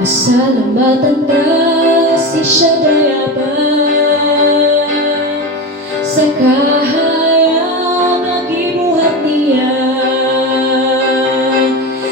Masalamatan ta si siya dayaban sa kahayang nagibuhat niya.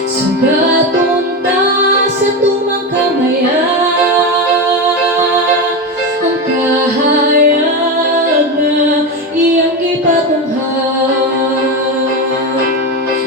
Sugaton ta sa tumang kamaya ang kahayag na iyang ipatungha.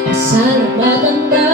Masalamatan ta